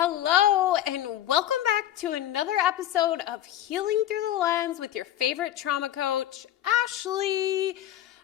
Hello, and welcome back to another episode of Healing Through the Lens with your favorite trauma coach, Ashley.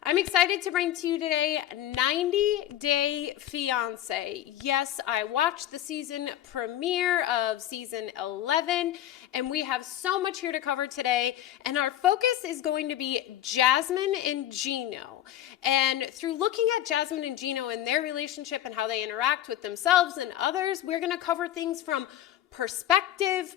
I'm excited to bring to you today 90 Day Fiance. Yes, I watched the season premiere of season 11, and we have so much here to cover today. And our focus is going to be Jasmine and Gino. And through looking at Jasmine and Gino and their relationship and how they interact with themselves and others, we're going to cover things from perspective,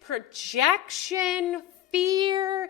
projection, fear,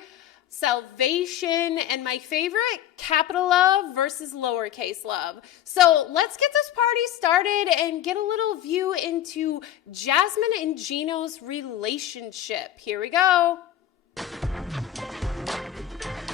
salvation, and my favorite, capital love versus lowercase love. So let's get this party started and get a little view into Jasmine and Gino's relationship. Here we go.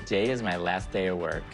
Today is my last day of work.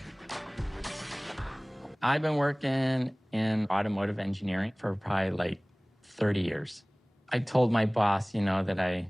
I've been working in automotive engineering for probably like 30 years. I told my boss, that I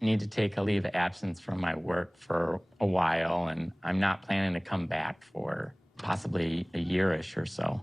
need to take a leave of absence from my work for a while, and I'm not planning to come back for possibly a year-ish or so.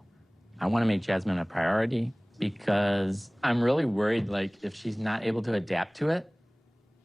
I want to make Jasmine a priority because I'm really worried, if she's not able to adapt to it,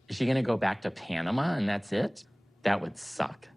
is she going to go back to Panama and that's it? That would suck.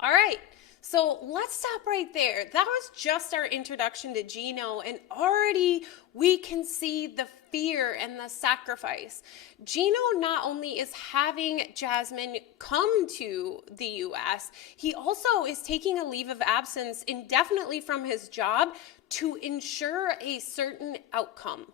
All right. So let's stop right there. That was just our introduction to Gino, and already we can see the fear and the sacrifice. Gino not only is having Jasmine come to the U.S., he also is taking a leave of absence indefinitely from his job to ensure a certain outcome.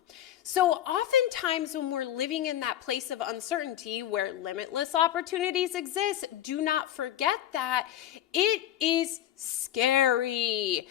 So oftentimes when we're living in that place of uncertainty where limitless opportunities exist, do not forget that it is scary.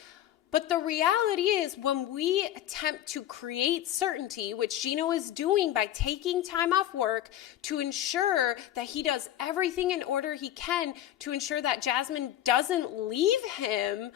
But the reality is when we attempt to create certainty, which Gino is doing by taking time off work to ensure that he does everything in order he can to ensure that Jasmine doesn't leave him,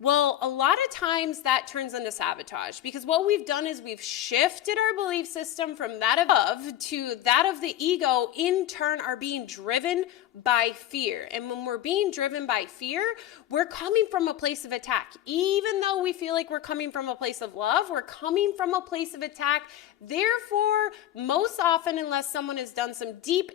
well, a lot of times that turns into sabotage, because what we've done is we've shifted our belief system from that of love to that of the ego, in turn are being driven by fear. And when we're being driven by fear, we're coming from a place of attack. Even though we feel like we're coming from a place of love, we're coming from a place of attack. Therefore, most often, unless someone has done some deep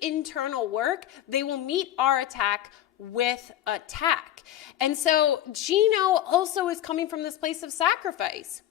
internal work, they will meet our attack with attack. And so Gino also is coming from this place of sacrifice.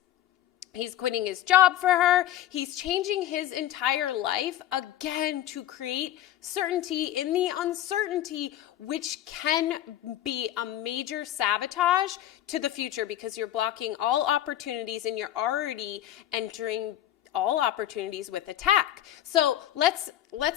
He's quitting his job for her. He's changing his entire life again to create certainty in the uncertainty, which can be a major sabotage to the future because you're blocking all opportunities and you're already entering all opportunities with attack. So let's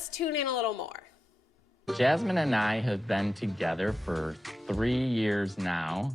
tune in a little more. Jasmine and I have been together for 3 years now,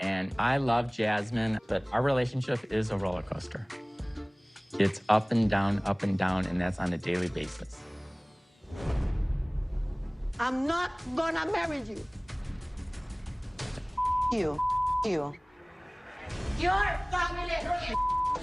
and I love Jasmine, but our relationship is a roller coaster. It's up and down, and that's on a daily basis. I'm not gonna marry you. You. Your family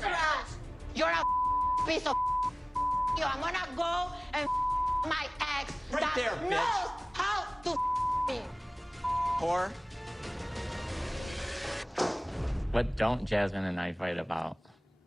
trash. You're a piece of you. I'm gonna go and my ex right that there, knows bitch. how to me. Whore. What don't Jasmine and I fight about?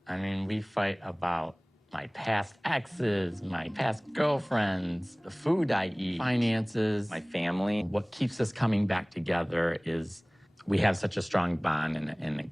I mean, we fight about my past exes, my past girlfriends, the food I eat, finances, my family. What keeps us coming back together is we have such a strong bond and a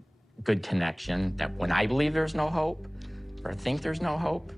good connection that when I believe there's no hope or think there's no hope,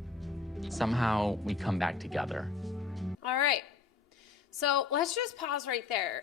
somehow we come back together. All right. So let's just pause right there.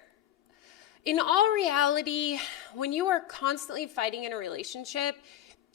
In all reality, when you are constantly fighting in a relationship,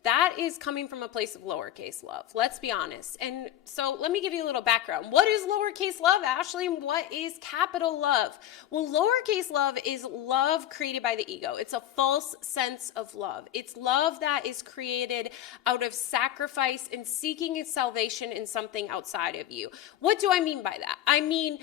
that is coming from a place of lowercase love. Let's be honest. And so let me give you a little background. What is lowercase love, Ashley? And what is capital love? Well, lowercase love is love created by the ego. It's a false sense of love. It's love that is created out of sacrifice and seeking salvation in something outside of you. What do I mean by that? I mean,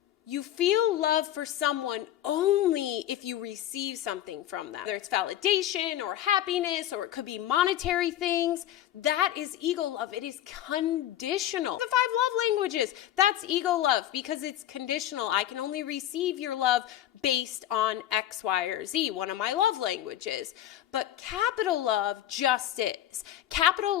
You feel love for someone only if you receive something from them. Whether it's validation or happiness, or it could be monetary things. That is ego love. It is conditional. The 5 love languages, that's ego love because it's conditional. I can only receive your love based on X, Y, or Z, one of my love languages. But capital love just is. Capital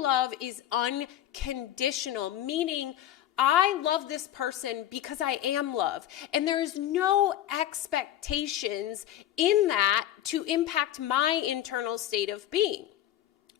love is unconditional, meaning I love this person because I am love. And there is no expectations in that to impact my internal state of being.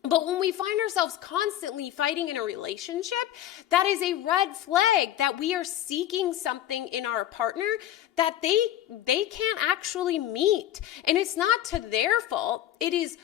But when we find ourselves constantly fighting in a relationship, that is a red flag that we are seeking something in our partner that they can't actually meet. And it's not to their fault. It is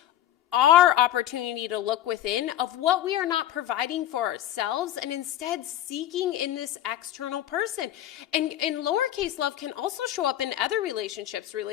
our opportunity to look within of what we are not providing for ourselves and instead seeking in this external person. And lowercase love can also show up in other relationships with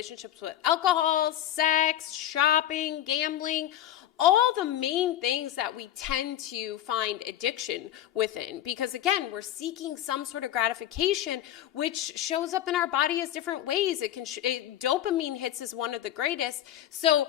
alcohol, sex, shopping, gambling, all the main things that we tend to find addiction within. Because again, we're seeking some sort of gratification, which shows up in our body as different ways. Dopamine hits is one of the greatest. So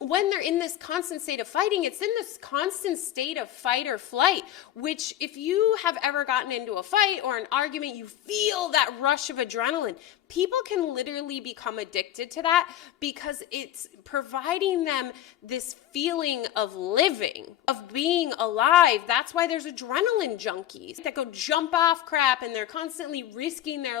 when they're in this constant state of fighting, it's in this constant state of fight or flight, which if you have ever gotten into a fight or an argument, you feel that rush of adrenaline. People can literally become addicted to that because it's providing them this feeling of living, of being alive. That's why there's adrenaline junkies that go jump off crap and they're constantly risking their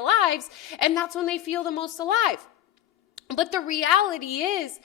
lives. And that's when they feel the most alive. But the reality is,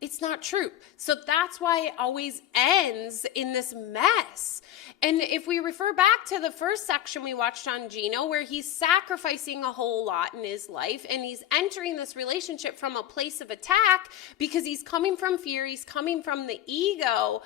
it's not true. So that's why it always ends in this mess. And if we refer back to the first section we watched on Gino, where he's sacrificing a whole lot in his life and he's entering this relationship from a place of attack because he's coming from fear, he's coming from the ego.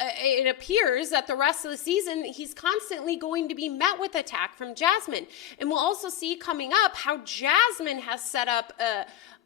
It appears that the rest of the season, he's constantly going to be met with attack from Jasmine. And we'll also see coming up how Jasmine has set up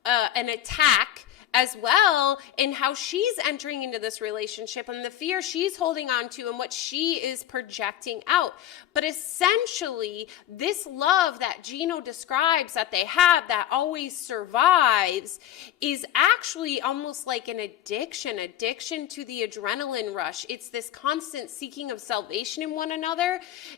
an attack as well in how she's entering into this relationship and the fear she's holding on to and what she is projecting out. But essentially, this love that Gino describes that they have that always survives is actually almost like an addiction to the adrenaline rush. It's this constant seeking of salvation in one another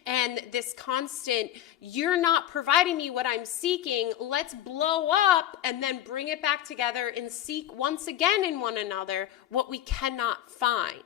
and this constant, you're not providing me what I'm seeking, let's blow up and then bring it back together and seek once again in one another what we cannot find.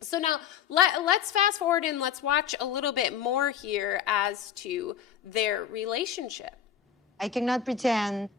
So now let's fast forward and let's watch a little bit more here as to their relationship. I cannot pretend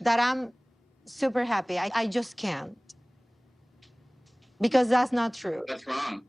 that I'm super happy. I just can't. Because that's not true. What's wrong?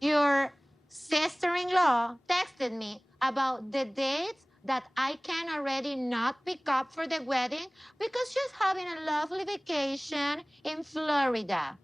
Your sister-in-law texted me about the dates that I can already not pick up for the wedding because she's having a lovely vacation in Florida.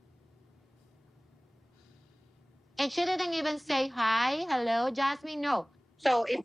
And she didn't even say hi, hello, Jasmine, no. So it's...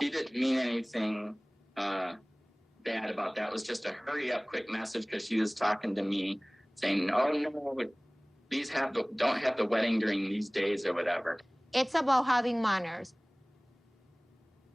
She didn't mean anything bad about that. It was just a hurry up quick message because she was talking to me saying, oh no, please don't have the wedding during these days or whatever. It's about having manners.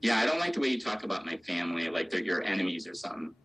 Yeah, I don't like the way you talk about my family, like they're your enemies or something.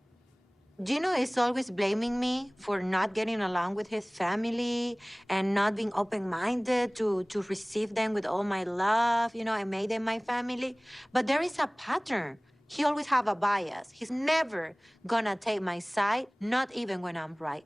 Gino is always blaming me for not getting along with his family and not being open-minded to receive them with all my love. You know, I made them my family. But there is a pattern. He always have a bias. He's never gonna take my side, not even when I'm right.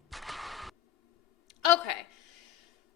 Okay.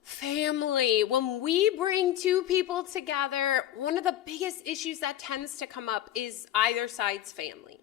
Family. When we bring two people together, one of the biggest issues that tends to come up is either side's family.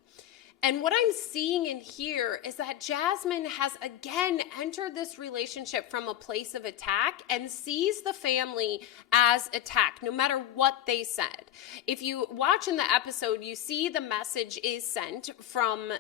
And what I'm seeing in here is that Jasmine has again entered this relationship from a place of attack and sees the family as attack, no matter what they said. If you watch in the episode, you see the message is sent from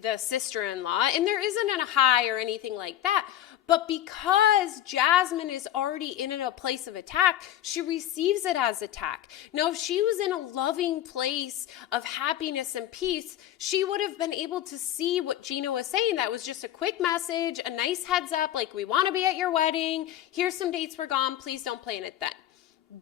the sister-in-law, and there isn't a hi or anything like that. But because Jasmine is already in a place of attack, she receives it as attack. Now, if she was in a loving place of happiness and peace, she would have been able to see what Gino was saying. That was just a quick message, a nice heads up, like, we want to be at your wedding. Here's some dates we're gone. Please don't plan it then.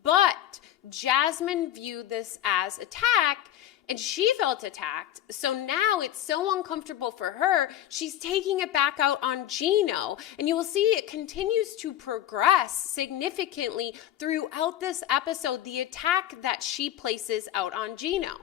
But Jasmine viewed this as attack, and she felt attacked. So now it's so uncomfortable for her, she's taking it back out on Gino. And you will see it continues to progress significantly throughout this episode, the attack that she places out on Gino.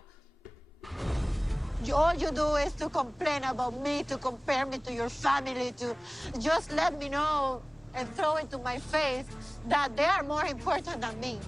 All you do is to complain about me, to compare me to your family, to just let me know and throw it to my face that they are more important than me.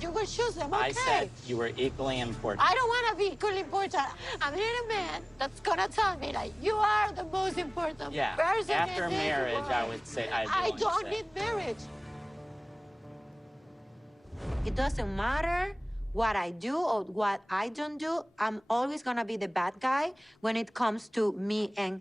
You will choose them, okay? I said you were equally important. I don't want to be equally important. I need a man that's going to tell me that you are the most important person After in this marriage, world. I would say I don't need marriage. It doesn't matter what I do or what I don't do. I'm always gonna be the bad guy when it comes to me and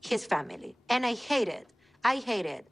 his family. And I hate it. I hate it.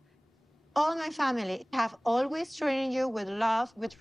All my family have always treated you with love, with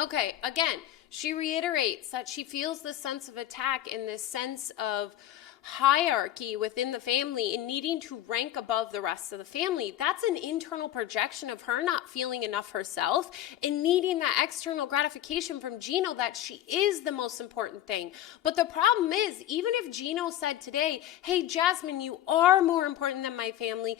Okay, again, she reiterates that she feels this sense of attack and this sense of hierarchy within the family and needing to rank above the rest of the family. That's an internal projection of her not feeling enough herself and needing that external gratification from Gino that she is the most important thing. But the problem is, even if Gino said today, hey, Jasmine, you are more important than my family,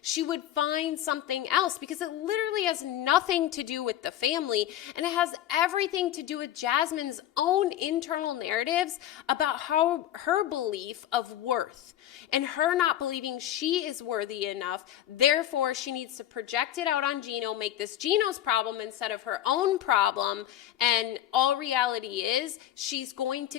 she would find something else because it literally has nothing to do with the family, and it has everything to do with Jasmine's own internal narratives about how her belief of worth and her not believing she is worthy enough. Therefore, she needs to project it out on Gino, make this Gino's problem instead of her own problem. And all reality is she's going to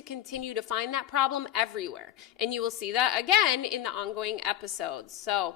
continue to find that problem everywhere. And you will see that again in the ongoing episodes. So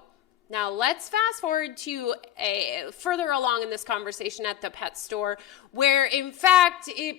now let's fast forward to further along in this conversation at the pet store, where in fact it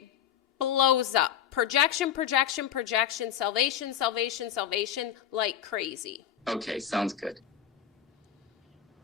blows up. Projection, projection, projection, salvation, salvation, salvation, like crazy. Okay, sounds good.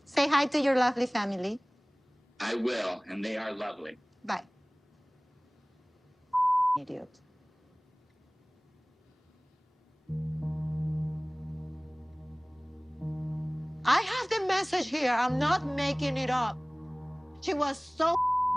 Say hi to your lovely family. I will, and they are lovely. Bye. Idiot. I have the message here. I'm not making it up. She was so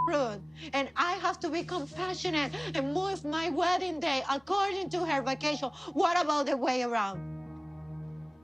rude, and I have to be compassionate and move my wedding day according to her vacation. What about the way around?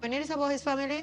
When it is about his family,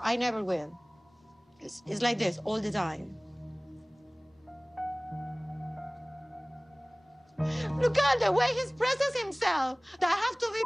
I never win. It's like this all the time. Look at the way he expresses himself. I have to be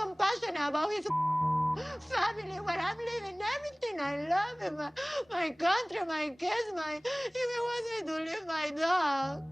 compassionate about his family where I'm living everything. I love him, my country, my kids, if it wasn't to leave my dog.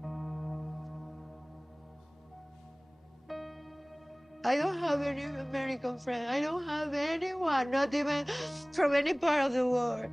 I don't have any American friend. I don't have anyone, not even from any part of the world.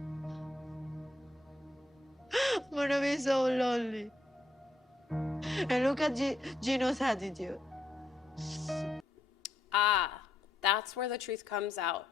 I'm gonna be so lonely. And look at Gino's attitude. That's where the truth comes out.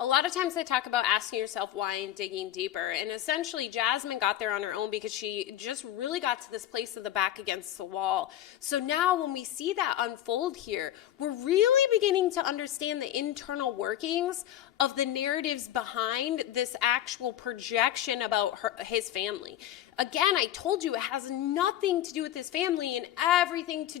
A lot of times they talk about asking yourself why and digging deeper. And essentially, Jasmine got there on her own because she just really got to this place of the back against the wall. So now when we see that unfold here, we're really beginning to understand the internal workings of the narratives behind this actual projection about his family. Again, I told you it has nothing to do with his family and everything to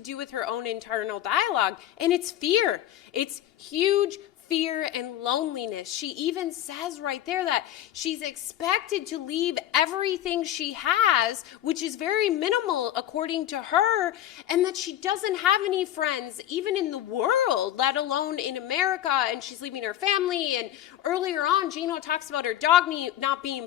do with her own internal dialogue. And it's fear. It's huge fear and loneliness. She even says right there that she's expected to leave everything she has, which is very minimal according to her, and that she doesn't have any friends even in the world, let alone in America, and she's leaving her family. And earlier on, Gino talks about her dog not being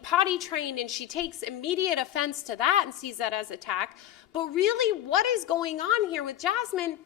potty trained, and she takes immediate offense to that and sees that as attack. But really, what is going on here with Jasmine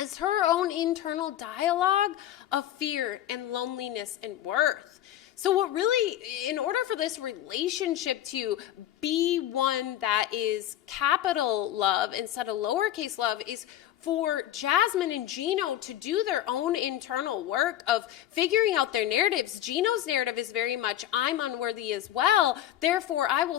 is her own internal dialogue of fear and loneliness and worth. So what really, in order for this relationship to be one that is capital love instead of lowercase love, is for Jasmine and Gino to do their own internal work of figuring out their narratives. Gino's narrative is very much, I'm unworthy as well, therefore I will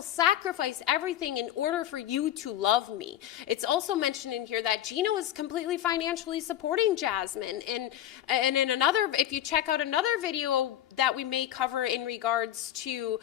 sacrifice everything in order for you to love me. It's also mentioned in here that Gino is completely financially supporting Jasmine. And in another, if you check out another video that we may cover in regards to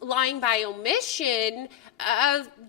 lying by omission,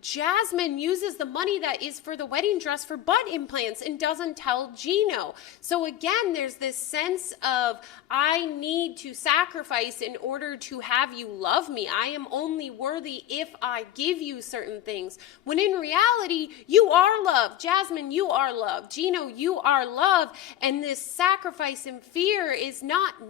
Jasmine uses the money that is for the wedding dress for butt implants and doesn't tell Gino. So again, there's this sense of, I need to sacrifice in order to have you love me. I am only worthy if I give you certain things. When in reality, you are loved. Jasmine, you are loved. Gino, you are loved. And this sacrifice and fear is not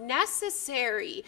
necessary.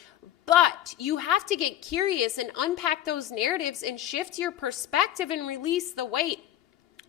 But you have to get curious and unpack those narratives and shift your perspective and release the weight.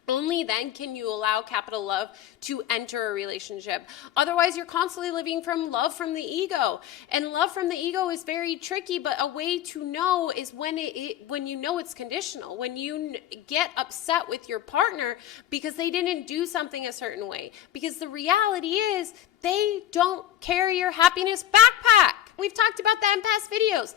Only then can you allow capital love to enter a relationship. Otherwise, you're constantly living from love from the ego. And love from the ego is very tricky, but a way to know is when you know it's conditional, when you get upset with your partner because they didn't do something a certain way. Because the reality is they don't carry your happiness backpack. We've talked about that in past videos.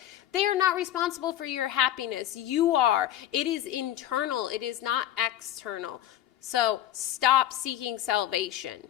They are not responsible for your happiness. You are. It is internal. It is not external. So stop seeking salvation.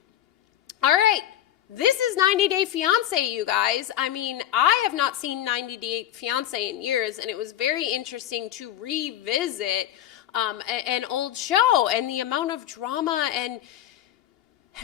All right. This is 90 Day Fiance, you guys. I mean, I have not seen 90 Day Fiance in years, and it was very interesting to revisit an old show and the amount of drama and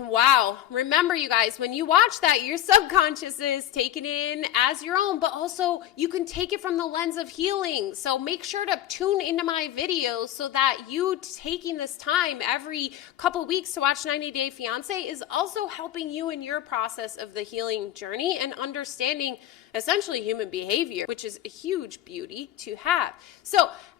wow. Remember, you guys, when you watch that, your subconscious is taken in as your own, but also you can take it from the lens of healing. So make sure to tune into my videos so that you taking this time every couple weeks to watch 90 Day Fiance is also helping you in your process of the healing journey and understanding essentially human behavior, which is a huge beauty to have. So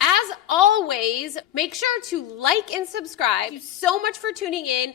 as always, make sure to like and subscribe. Thank you so much for tuning in.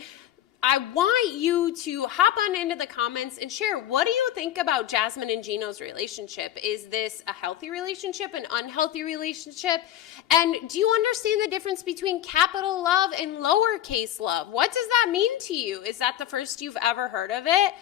I want you to hop on into the comments and share, what do you think about Jasmine and Gino's relationship? Is this a healthy relationship, an unhealthy relationship? And do you understand the difference between capital love and lowercase love? What does that mean to you? Is that the first you've ever heard of it?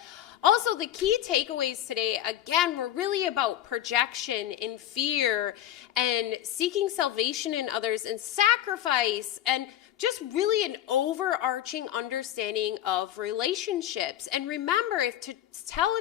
Also, the key takeaways today, again, were really about projection and fear and seeking salvation in others and sacrifice and just really an overarching understanding of relationships. And remember, if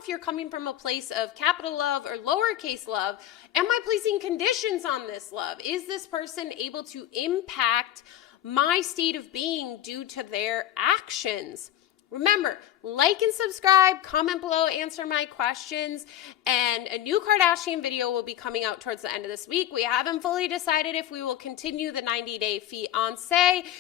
you're coming from a place of capital love or lowercase love, am I placing conditions on this love? Is this person able to impact my state of being due to their actions? Remember, like and subscribe, comment below, answer my questions, and a new Kardashian video will be coming out towards the end of this week. We haven't fully decided if we will continue the 90 Day Fiance,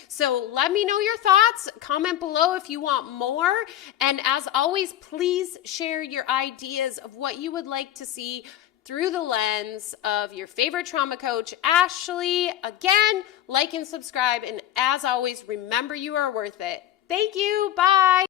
so let me know your thoughts. Comment below if you want more, and as always, please share your ideas of what you would like to see through the lens of your favorite trauma coach, Ashley. Again, like and subscribe, and as always, remember you are worth it. Thank you. Bye.